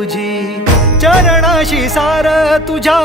तुझी, चरणाशी सार तुझ्या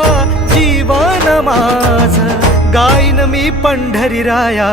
जीवन माझ, गाईन मी पंढरी राया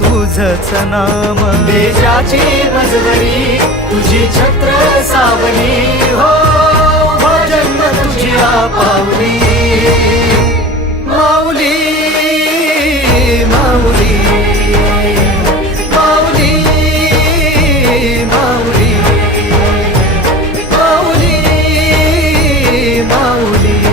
तुझच नाम. देशाची मजबरी तुझी छत्र सावली हो.